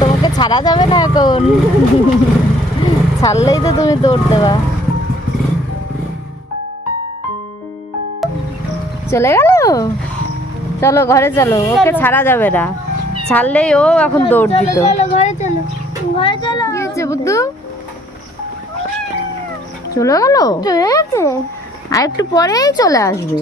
তোমাকে ছাড়া যাবে না এখন, ছাড়লেই তো তুমি দৌড় দেবা। চলে গেল, চলো ঘরে চলো, ওকে ছাড়া যাবে না, ছাড়লেই ও এখন দৌড় দিত। ঘরে চলো, ঘরে চলো। কি হয়েছে বুদ্ধু, চলে গেল? আর একটু পরেই চলে আসবে।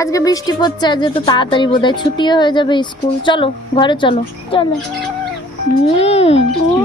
আজকে বৃষ্টি পড়ছে, আজকে তো তাড়াতাড়ি বোধহয় ছুটিও হয়ে যাবে স্কুল। চলো ঘরে চলো। চলো।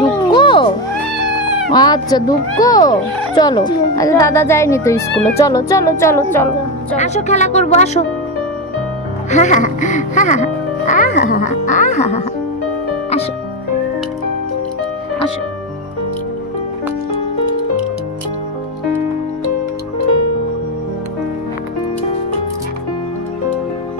দুঃখ, আচ্ছা দুঃখ, চলো। আচ্ছা দাদা যায়নি তো স্কুলে, চলো চলো চলো চলো আসো, খেলা করবো, আসো। আসো আসো।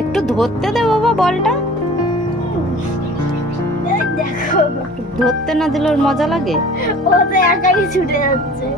একটু ধরতে দে বাবা বলটা, দেখো, ধরতে না দিলে ওর মজা লাগে। ও তো একাই ছুটে যাচ্ছে।